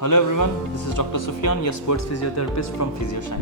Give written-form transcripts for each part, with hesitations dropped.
Hello everyone, this is doctor Sufiyan, your sports physiotherapist from Physioshine.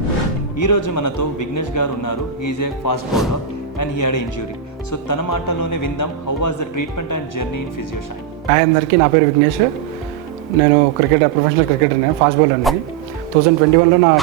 ఈరోజు మనతో విఘ్నేష్ గారు ఉన్నారు. He's a fast bowler and he had injury. So తన మాటలోనే విందాం, how was the treatment and journey in Physioshine. Hi అందరికీ, నా పేరు విఘ్నేష్. నేను ప్రొఫెషనల్ క్రికెటర్ని, ఫాస్ట్ బౌలర్ని. 2021లో నా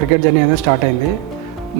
క్రికెట్ జర్నీ అనేది స్టార్ట్ అయింది.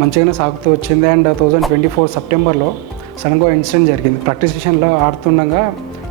మంచిగానే సాగుతూ వచ్చింది. అండ్ 2024 సెప్టెంబర్లో సడన్గా ఇన్సిడెంట్ జరిగింది. ప్రాక్టీస్ సెషన్లో ఆడుతుండగా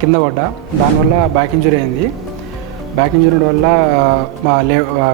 కింద పడ్డా. దానివల్ల బ్యాక్ ఇంజురీ అయింది. బ్యాక్ ఇంజురీ వల్ల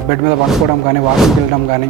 బెడ్ మీద పడుకోవడం కానీ, వాకింగ్కి వెళ్ళడం కానీ,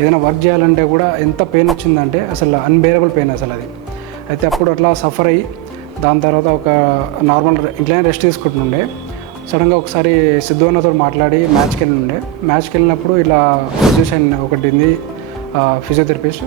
ఏదైనా వర్క్ చేయాలంటే కూడా ఎంత పెయిన్ వచ్చిందంటే అసలు అన్బేరబుల్ పెయిన్ అసలు అది. అయితే అప్పుడు అట్లా సఫర్ అయ్యి దాని తర్వాత ఒక నార్మల్ ఇంట్లోనే రెస్ట్ తీసుకుంటుండే. సడన్గా ఒకసారి సిద్ధు అన్నతో మాట్లాడి మ్యాచ్కి వెళ్ళినప్పుడు ఇలా ఫిజియోషియన్ ఒకటి ఉంది, ఫిజియోథెరపిస్ట్.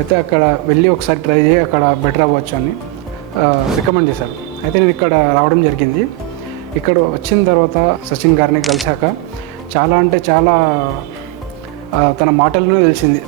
అయితే అక్కడ వెళ్ళి ఒకసారి ట్రై చేయి, అక్కడ బెటర్ అవ్వచ్చు అని రికమెండ్ చేశారు. అయితే నేను ఇక్కడ రావడం జరిగింది. ఇక్కడ వచ్చిన తర్వాత సచిన్ గారిని కలిశాక చాలా అంటే చాలా తన మాటల్లోనే తెలిసింది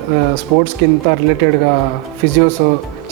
స్పోర్ట్స్కి ఇంత రిలేటెడ్గా ఫిజియోస్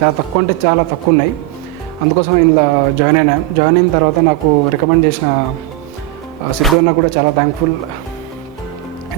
చాలా తక్కువ అంటే చాలా తక్కువ ఉన్నాయి. అందుకోసం ఇలా జాయిన్ అయిన తర్వాత నాకు రికమెండ్ చేసిన సిద్ధు అన్న కూడా చాలా థ్యాంక్ఫుల్.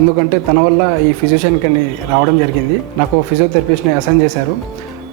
ఎందుకంటే తన వల్ల ఈ ఫిజిషియన్కి రావడం జరిగింది. నాకు ఫిజియోథెరపిస్ట్ని అసైన్ చేశారు.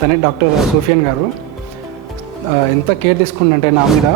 తనే డాక్టర్ సోఫియన్ గారు. ఎంత కేర్ తీసుకుంటే నా మీద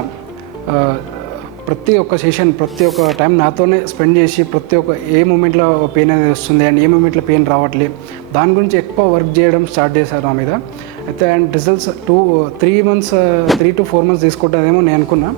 ప్రతి ఒక్క సెషన్, ప్రతి ఒక్క టైం నాతోనే స్పెండ్ చేసి ప్రతి ఒక్క ఏ మూమెంట్లో పెయిన్ అనేది వస్తుంది అండ్ ఏ మూమెంట్లో పెయిన్ రావట్లేదు దాని గురించి ఎక్కువ వర్క్ చేయడం స్టార్ట్ చేశారు నా మీద. అయితే అండ్ రిజల్ట్స్ 3 to 4 months తీసుకుంటుందేమో నేను అనుకున్నా.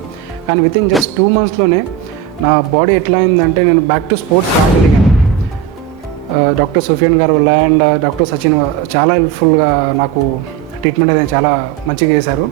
కానీ వితిన్ జస్ట్ 2 monthsలోనే నా బాడీ ఎట్లా అయిందంటే నేను back to sports రాగలిగాను. Doctor Sofian గారు వల్ల అండ్ డాక్టర్ సచిన్ చాలా హెల్ప్ఫుల్గా నాకు ట్రీట్మెంట్ అనేది చాలా మంచిగా చేశారు.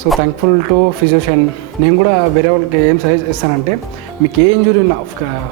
So thankful to Physioshine. నేను కూడా వేరే వాళ్ళకి ఏం సజెస్ట్ చేస్తానంటే, మీకు ఏ ఇంజురీ ఉన్నా,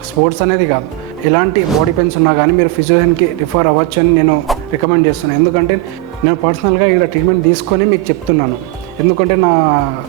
స్పోర్ట్స్ అనేది కాదు, ఎలాంటి బాడీ పెయిన్స్ ఉన్నా కానీ మీరు ఫిజియోషియన్కి రిఫర్ అవ్వచ్చు అని నేను రికమెండ్ చేస్తున్నాను. ఎందుకంటే నేను పర్సనల్గా ఇక్కడ ట్రీట్మెంట్ తీసుకొని మీకు చెప్తున్నాను. ఎందుకంటే నా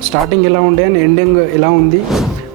స్టార్టింగ్ ఎలా ఉండే అండ్ ఎండింగ్ ఎలా ఉంది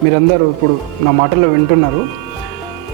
మీరందరూ ఇప్పుడు నా మాటల్లో వింటున్నారు.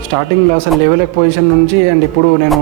స్టార్టింగ్లో అసలు లెవెల్ పొజిషన్ నుంచి అండ్ ఇప్పుడు నేను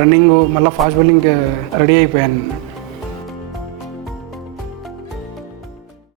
రన్నింగ్ మళ్ళీ ఫాస్ట్ బౌలింగ్ రెడీ అయిపోయాను.